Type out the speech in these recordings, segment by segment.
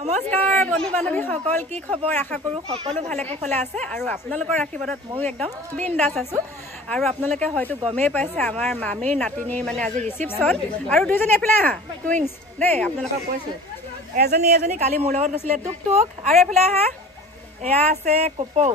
নমস্কাৰ বন্ধু বান্ধৱী সকল, কি খবৰ? আশা কৰোঁ সকলো ভালে কুশলে আছে আৰু আপোনালোকৰ আশীৰ্বাদত ময়ো একদম বিন্দাছ আছোঁ। আৰু আপোনালোকে হয়তো গমেই পাইছে আমাৰ মামীৰ নাতিনীৰ মানে আজি ৰিচিপশ্যন, আৰু দুইজনী এফালে আহা টুইনছ দেই, আপোনালোকক কৈছোঁ। এজনী কালি মোৰ লগত গৈছিলে টুক টুক, আৰু এফালে আহা, এয়া আছে কপৌ,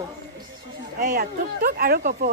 এয়া টুক টুক আৰু কপৌ।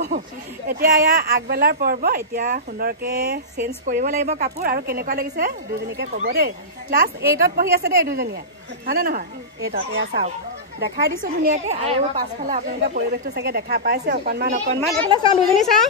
এতিয়া এয়া আগবেলাৰ পৰ্ব, এতিয়া সুন্দৰকৈ চেঞ্জ কৰিব লাগিব কাপোৰ। আৰু কেনেকুৱা লাগিছে দুইজনীকে ক'ব দেই। ক্লাছ 8ত পঢ়ি আছে দেই দুইজনীয়ে, হয়নে নহয়? 8ত এয়া চাওক, দেখাই দিছোঁ ধুনীয়াকৈ। আৰু পাছফালে আপোনালোকে পৰিৱেশটো চাগে দেখা পাইছে অকণমান। এইফালে চাওঁ, দুজনী চাওঁ,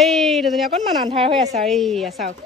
এই দুজনী অকণমান আন্ধাৰ হৈ আছে, আৰু এইয়া চাওক।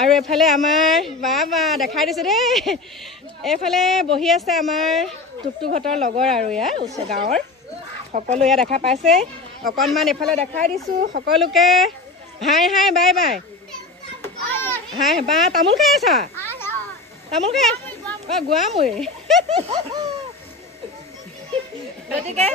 আৰু এফালে আমাৰ বা দেখাই দিছোঁ দেই, এইফালে বহি আছে আমাৰ টুকটুকহঁতৰ লগৰ, আৰু এয়া ওচৰ গাঁৱৰ সকলো এয়া দেখা পাইছে অকণমান। এইফালে দেখাই দিছোঁ সকলোকে, হাই হাই বাই বাই, হাই বা। তামোল খাই আছা? তামোল খাই অঁ গোৱামুৰি। গতিকে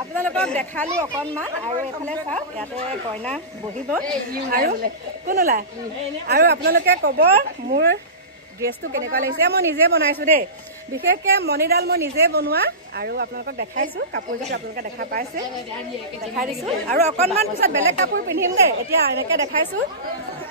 আপোনালোকক দেখালোঁ অকণমান। আৰু এইফালে চাওক, ইয়াতে কইনা বহিব, আৰু কোন ওলায়। আৰু আপোনালোকে ক'ব মোৰ ড্ৰেছটো কেনেকুৱা লাগিছে। মই নিজে বনাইছোঁ দেই, বিশেষকৈ মণিডাল মই নিজে বনোৱা। আৰু আপোনালোকক দেখাইছোঁ কাপোৰযোৰ, আপোনালোকে দেখা পাইছে, দেখাই দিছোঁ। আৰু অকণমান পিছত বেলেগ কাপোৰ পিন্ধিম দেই, এতিয়া এনেকৈ দেখাইছোঁ।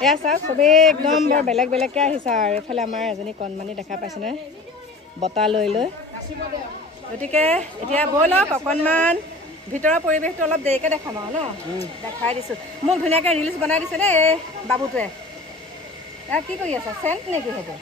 এয়া চাওক, চবেই একদম বৰ বেলেগ বেলেগকৈ আহিছে। আৰু এইফালে আমাৰ এজনী কণমানি দেখা পাইছেনে, বঁটা লৈ লৈ। গতিকে এতিয়া ব'লক অকণমান ভিতৰৰ পৰিৱেশটো অলপ দেৰিকৈ দেখাম আৰু ন, দেখাই দিছোঁ। মোক ধুনীয়াকৈ ৰিলচ বনাই দিছে দেই এই বাবুটোৱে। কি কৰি আছা? চেণ্ট নেকি সেইটো?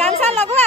গান চান লগোৱা,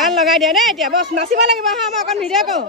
গান লগাই দিয়া দেই। এতিয়া বছ নাচিব লাগিব হা, মই অকণ ভিডিঅ' কৰোঁ।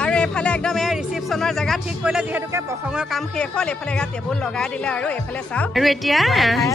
আৰু এইফালে একদম এই ৰিচিপশ্যনৰ জেগা ঠিক কৰিলে, যিহেতুকে প্ৰসঙৰ কাম শেষ হ'ল। এইফালে এয়া টেবুল লগাই দিলে, আৰু এইফালে চাওক। আৰু এতিয়া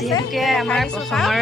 যিহেতুকে আমাৰ প্ৰসঙৰ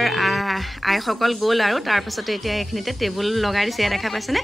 আইসকল গ'ল, আৰু তাৰপাছতে এতিয়া এইখিনিতে টেবুল লগাই দিছে, এয়া দেখা পাইছেনে?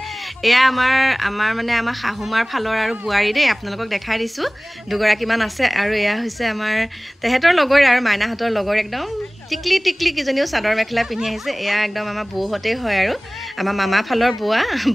এয়া আমাৰ শাহুমাৰ ফালৰ আৰু বোৱাৰী দেই, আপোনালোকক দেখাই দিছোঁ দুগৰাকীমান আছে। আৰু এয়া হৈছে আমাৰ তেহেঁতৰ লগৰে আৰু মাইনাহঁতৰ লগৰ, একদম টিকলি কিজনীও চাদৰ মেখেলা পিন্ধি আহিছে। এয়া একদম আমাৰ বৌহঁতেই হয়, আৰু আমাৰ মামা ফালৰ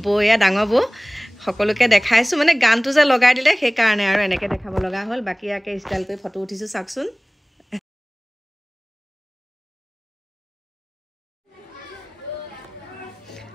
বৌ এয়া ডাঙৰ বৌ। সকলোকে দেখাইছোঁ, মানে গানটো যে লগাই দিলে সেইকাৰণে আৰু এনেকৈ দেখাব লগা হ'ল। বাকী ইয়াকে ষ্টাইল কৰি ফটো উঠিছোঁ, চাওকচোন।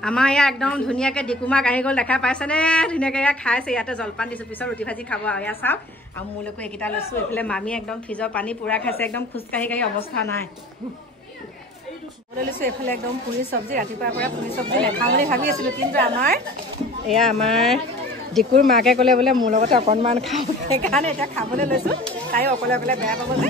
আমাৰ ইয়াত একদম ধুনীয়াকৈ ডিকুমাক আহি গ'ল, দেখা পাইছেনে? ধুনীয়াকৈ ইয়াত খাইছে, ইয়াতে জলপান দিছোঁ, পিছত ৰুটি ভাজি খাব। আৰু ইয়াত চাওক, আৰু মোলৈকো এইকেইটা লৈছোঁ। এইফালে মামী একদম ফ্ৰিজৰ পানী পূৰা খাইছে, একদম খোজকাঢ়ি অৱস্থা নাই। লৈছোঁ এইফালে একদম পুৰি চব্জি, ৰাতিপুৱাৰ পৰা পুৰি চব্জি নাখাওঁ বুলি ভাবি আছিলোঁ, কিন্তু আমাৰ ডিকুৰ মাকে ক'লে বোলে মোৰ লগতে অকণমান খাওঁ, সেইকাৰণে এতিয়া খাবলৈ লৈছোঁ। তাইও অকলে বেয়া পাব যে,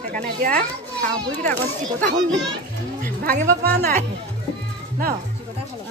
সেইকাৰণে এতিয়া খাওঁ। পুৰিকেইটা আকৌ চিকটা ভাঙিব পৰা নাই ন,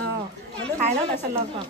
অঁ খাই লওঁ, তাৰপিছত লগ পাওঁ।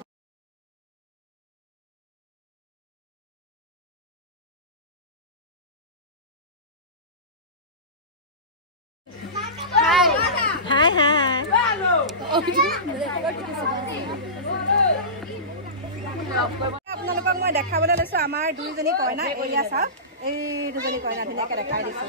আপোনালোকক মই দেখাবলৈ লৈছোঁ আমাৰ দুইজনী কইনা। এয়া চাওক, এই দুজনী কইনা ধুনীয়াকৈ দেখাই দিছোঁ।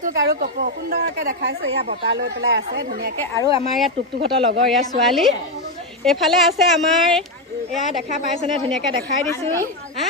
টুক আৰু কপৌ সুন্দৰকৈ দেখাইছোঁ। এয়া বঁটা লৈ পেলাই আছে ধুনীয়াকৈ। আৰু আমাৰ ইয়াত টুকটুকহঁতৰ লগৰ এয়া ছোৱালী। এইফালে আছে আমাৰ, এয়া দেখা পাইছেনে? ধুনীয়াকৈ দেখাই দিছোঁ। হা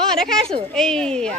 অঁ দেখাইছোঁ, এইয়া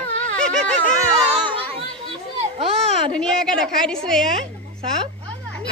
অঁ ধুনীয়াকৈ দেখাই দিছোঁ। এয়া চাওক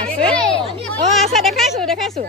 আছে, অঁ আছে, দেখাইছোঁ।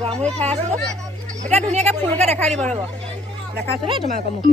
গোৱামুৰি খাই আছোঁ, এতিয়া ধুনীয়াকৈ ফুলকৈ দেখাই দিব ৰ'ব। দেখাইছোঁ দেই তোমালোকৰ মুখে।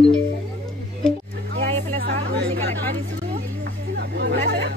এয়া এইফালে চাওক, ধুনীয়াকৈ দেখাই দিছোঁ। ওলাইছেনে?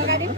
লগাই দিম।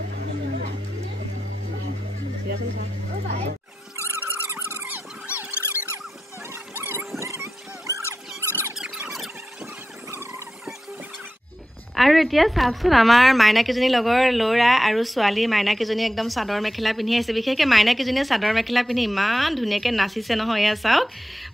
আৰু এতিয়া চাওকচোন, আমাৰ মাইনাকেইজনীৰ লগৰ ল'ৰা আৰু ছোৱালী মাইনাকেইজনী একদম চাদৰ মেখেলা পিন্ধি আহিছে। বিশেষকৈ মাইনাকেইজনীয়ে চাদৰ মেখেলা পিন্ধি ইমান ধুনীয়াকৈ নাচিছে নহয়, এয়া চাওক,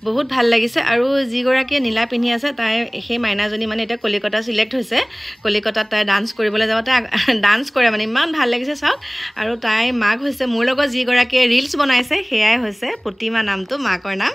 বহুত ভাল লাগিছে। আৰু যিগৰাকীয়ে নীলা পিন্ধি আছে, তাই সেই মাইনাজনী মানে এতিয়া কলিকতা চিলেক্ট হৈছে, কলিকতাত তাই ডান্স কৰিবলৈ যাব। তাই ডান্স কৰে মানে, ইমান ভাল লাগিছে চাওক। আৰু তাই মাক হৈছে, মোৰ লগত যিগৰাকীয়ে ৰিলচ বনাইছে সেয়াই হৈছে প্ৰতিমা, নামটো মাকৰ নাম।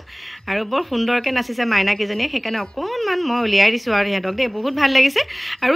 আৰু বৰ সুন্দৰকৈ নাচিছে মাইনাকেইজনীয়ে, সেইকাৰণে অকণমান মই উলিয়াই দিছোঁ আৰু সিহঁতক দেই, বহুত ভাল লাগিছে। আৰু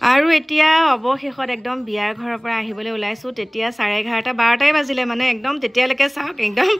আৰু এতিয়া অৱশেষত একদম বিয়াৰ ঘৰৰ পৰা আহিবলৈ ওলাইছোঁ তেতিয়া 11:30 12টাই বাজিলে মানে একদম তেতিয়ালৈকে চাওক একদম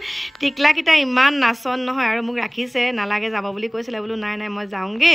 টিকলাকেইটা ইমান নাচন নহয় আৰু মোক ৰাখিছে নালাগে যাব বুলি কৈছিলে বোলো নাই নাই মই যাওঁগে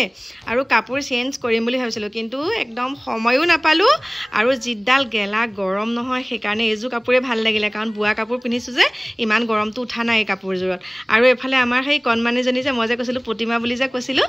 আৰু কাপোৰ চেঞ্জ কৰিম বুলি ভাবিছিলোঁ কিন্তু একদম সময়ো নাপালোঁ আৰু জিডাল গেলা গৰম নহয় সেইকাৰণে এইযোৰ কাপোৰে ভাল লাগিলে কাৰণ বোৱা কাপোৰ পিন্ধিছোঁ যে ইমান গৰমটো উঠা নাই এই কাপোৰযোৰত আৰু এফালে আমাৰ সেই কণমানিজনী যে মই যে কৈছিলোঁ প্ৰতিমা বুলি যে কৈছিলোঁ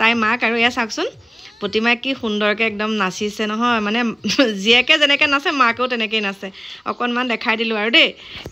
তাই মাক আৰু এয়া চাওকচোন প্ৰতিমা কি সুন্দৰকৈ একদম নাচিছে নহয় মানে জীয়েকে যেনেকৈ নাচে মাকেও তেনেকৈয়ে নাচে অকণমান দেখাই দিলোঁ আৰু দেই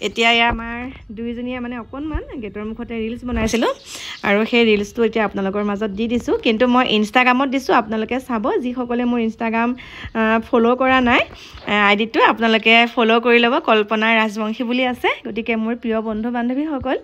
এতিয়া এয়া আমাৰ দুইজনীয়ে মানে অকণমান গেটৰ মুখতে ৰিলছ বনাইছিলোঁ আৰু সেই ৰিলছটো এতিয়া আপোনালোকৰ মাজত দি দিছোঁ কিন্তু মই ইনষ্টাগ্ৰামত দিছোঁ আপোনালোকে চাব যিসকলে মোৰ ইনষ্টাগ্ৰাম ফ'ল' কৰা নাই আইডিটো আপোনালোকে ফ'ল' কৰি ল'ব কল্পনা ৰাজবংশী বুলি আছে গতিকে মোৰ প্ৰিয় বন্ধু বান্ধৱীসকল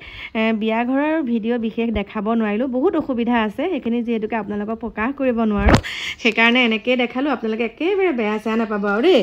বিয়া ঘৰৰ ভিডিঅ' বিশেষ দেখাব নোৱাৰিলোঁ বহুত অসুবিধা আছে সেইখিনি যিহেতুকে আপোনালোকক প্ৰকাশ কৰিব নোৱাৰোঁ সেইকাৰণে এনেকৈয়ে দেখালোঁ আপোনালোকে একেবাৰে বেয়া চেয়া নাপাব আৰু দেই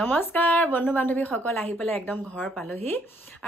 নমস্কাৰ বন্ধু বান্ধৱীসকল আহি পেলাই একদম ঘৰ পালোহি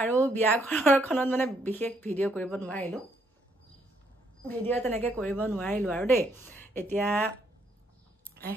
আৰু বিয়া ঘৰখনত মানে বিশেষ ভিডিঅ' কৰিব নোৱাৰিলোঁ তেনেকৈ কৰিব নোৱাৰিলোঁ আৰু দেই এতিয়া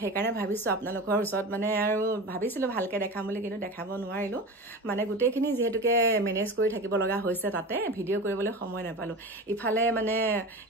সেইকাৰণে ভাবিছোঁ আপোনালোকৰ ওচৰত মানে আৰু ভাবিছিলোঁ ভালকৈ দেখাম বুলি কিন্তু দেখাব নোৱাৰিলোঁ মানে গোটেইখিনি যিহেতুকে মেনেজ কৰি থাকিব লগা হৈছে তাতে ভিডিঅ' কৰিবলৈ সময় নাপালোঁ ইফালে মানে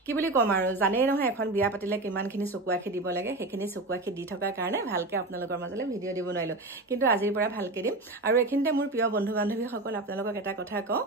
কি বুলি ক'ম আৰু জানেই নহয় এখন বিয়া পাতিলে কিমানখিনি চকু আখি দিব লাগে সেইখিনি চকু আখি দি থকাৰ কাৰণে ভালকৈ আপোনালোকৰ মাজলৈ ভিডিঅ' দিব নোৱাৰিলোঁ কিন্তু আজিৰ পৰা ভালকৈ দিম আৰু এইখিনিতে মোৰ প্ৰিয় বন্ধু বান্ধৱীসকল আপোনালোকক এটা কথা কওঁ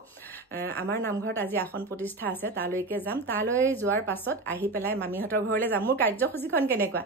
আমাৰ নামঘৰত আজি আসন প্ৰতিষ্ঠা আছে তালৈকে যাম তালৈ যোৱাৰ পাছত আহি পেলাই মামীহঁতৰ ঘৰলৈ যাম মোৰ কাৰ্যসূচীখন কেনেকুৱা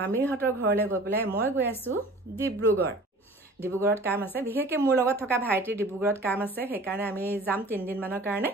মামীহঁতৰ ঘৰলৈ গৈ পেলাই মই গৈ আছোঁ ডিব্ৰুগড়ত কাম আছে বিশেষকৈ মোৰ লগত থকা ভাইটিৰ ডিব্ৰুগড়ত কাম আছে সেইকাৰণে আমি যাম 3 দিনমানৰ কাৰণে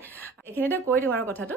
এইখিনিতে কৈ দিওঁ আৰু কথাটো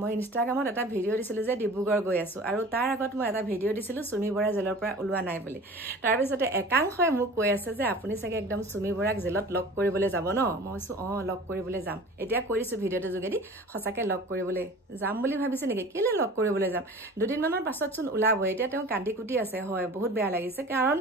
মই ইনষ্টাগ্ৰামত এটা ভিডিঅ' দিছিলোঁ যে ডিব্ৰুগড় গৈ আছোঁ আৰু তাৰ আগত মই এটা ভিডিঅ' দিছিলোঁ চুমি বৰা জেলৰ পৰা ওলোৱা নাই বুলি তাৰপিছতে একাংশই মোক কৈ আছে যে আপুনি চাগে একদম চুমি বৰাক জেলত লগ কৰিবলৈ যাব ন মই কৈছোঁ অঁ লগ কৰিবলৈ যাম এতিয়া কৈ দিছোঁ ভিডিঅ'টোৰ যোগেদি সঁচাকৈ লগ কৰিবলৈ যাম বুলি ভাবিছে নেকি কেলৈ লগ কৰিবলৈ যাম 2 দিনমানৰ পাছতচোন ওলাব এতিয়া তেওঁ কান্দি কুটি আছে হয় বহুত বেয়া লাগিছে কাৰণ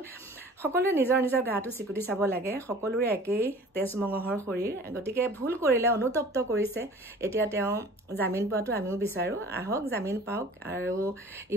সকলোৱে নিজৰ নিজৰ গাটো চিকুটি চাব লাগে সকলোৰে একেই তেজ মঙহৰ শৰীৰ গতিকে ভুল কৰিলে অনুতপ্ত কৰিছে এতিয়া তেওঁ জামিন পোৱাটো আমিও বিচাৰোঁ আহক জামিন পাওক আৰু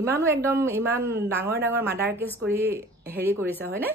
ইমান ডাঙৰ মাৰ্ডাৰ কেছ কৰি হেৰি কৰিছে হয়নে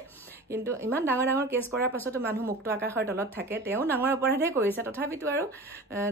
কিন্তু ইমান ডাঙৰ কেছ কৰাৰ পাছতো মানুহ মুক্ত আকাশৰ তলত থাকে তেওঁ ডাঙৰ অপৰাধে কৰিছে তথাপিতো আৰু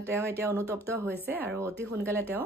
তেওঁ এতিয়া অনুতপ্ত হৈছে আৰু অতি সোনকালে তেওঁ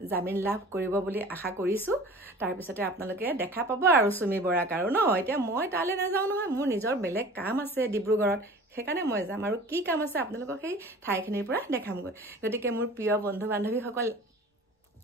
জামিন লাভ কৰিব বুলি আশা কৰিছোঁ তাৰপিছতে আপোনালোকে দেখা পাব আৰু চুমি বৰাক আৰু ন এতিয়া মই তালৈ নাযাওঁ নহয় মোৰ নিজৰ বেলেগ কাম আছে ডিব্ৰুগড়ত সেইকাৰণে মই যাম আৰু কি কাম আছে আপোনালোকক সেই ঠাইখিনিৰ পৰা দেখামগৈ গতিকে মোৰ প্ৰিয় বন্ধু বান্ধৱীসকল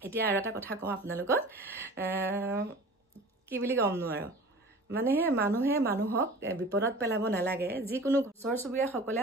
এতিয়া আৰু এটা কথা কওঁ আপোনালোকক কি বুলি ক'মনো আৰু মানে মানুহে মানুহক বিপদত পেলাব নালাগে যিকোনো ওচৰ চুবুৰীয়াসকলে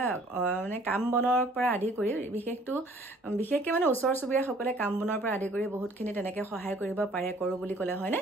মানে কাম বনৰ পৰা আদি কৰি বিশেষকৈ মানে ওচৰ চুবুৰীয়াসকলে কাম বনৰ পৰা আদি কৰি বহুতখিনি তেনেকৈ সহায় কৰিব পাৰে কৰোঁ বুলি ক'লে হয়নে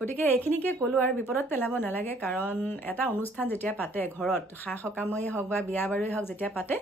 গতিকে এইখিনিকে ক'লোঁ আৰু বিপদত পেলাব নালাগে কাৰণ এটা অনুষ্ঠান যেতিয়া পাতে ঘৰত সা সকামেই হওক বা বিয়া বাৰুৱেই হওক যেতিয়া পাতে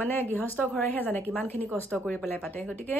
মানে গৃহস্থ ঘৰেহে জানে কিমানখিনি কষ্ট কৰি পেলাই পাতে গতিকে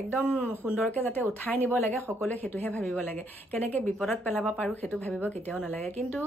একদম সুন্দৰকৈ যাতে উঠাই নিব লাগে সকলোৱে সেইটোহে ভাবিব লাগে কেনেকৈ বিপদত পেলাব পাৰোঁ সেইটো ভাবিব কেতিয়াও নালাগে কিন্তু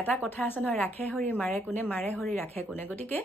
এটা কথা আছে নহয় ৰাখে হৰি মাৰে কোনে মাৰে হৰি ৰাখে কোনে গতিকে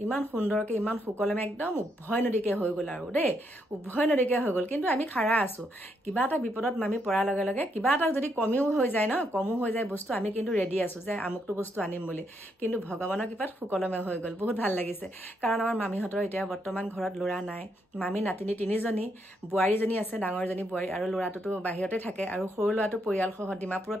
ইমান সুন্দৰকৈ ইমান সুকলমে একদম উভয় নদীকৈ হৈ গ'ল আৰু দেই উভয় নদীকৈ হৈ গ'ল কিন্তু আমি খাৰা আছোঁ কিবা এটা বিপদত আমি পৰাৰ লগে লগে কিবা এটা যদি কমো হৈ যায় বস্তু আমি কিন্তু ৰেডি আছোঁ যে আমুকটো বস্তু আনিম বুলি কিন্তু ভগৱানৰ কৃপাত সুকলমে হৈ গ'ল বহুত ভাল লাগিছে কাৰণ আমাৰ মামীহঁতৰ এতিয়া বৰ্তমান ঘৰত ল'ৰা নাই মামী নাতিনী 3জনী বোৱাৰীজনী আছে ডাঙৰজনী বোৱাৰী আৰু ল'ৰাটোতো বাহিৰতে থাকে আৰু সৰু ল'ৰাটো পৰিয়ালসহ ডিমাপুৰত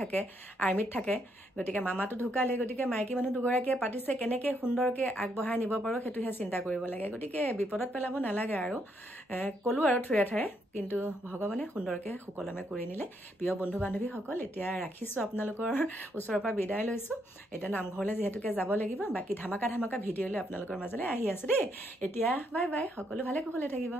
থাকে আৰ্মিত থাকে গতিকে মামাটো ঢুকালে গতিকে মাইকী মানুহ দুগৰাকীয়ে পাতিছে কেনেকৈ সুন্দৰকৈ আগবঢ়াই নিব পাৰোঁ সেইটোহে চিন্তা কৰিব লাগে গতিকে বিপদত পেলাব নালাগে আৰু ক'লোঁ আৰু ঠুৰে ঠাৰে কিন্তু ভগৱানে সুন্দৰকৈ সুকলমে কৰি নিলে প্ৰিয় বন্ধু বান্ধৱীসকল এতিয়া ৰাখিছোঁ আপোনালোকৰ ওচৰৰ পৰা বিদায় লৈছোঁ এতিয়া নামঘৰলৈ যিহেতুকে যাব লাগিব বাকী ধামাকা ভিডিঅ'লৈ আপোনালোকৰ মাজলৈ আহি আছোঁ দেই এতিয়া বাই বাই সকলো ভালে কুশলে থাকিব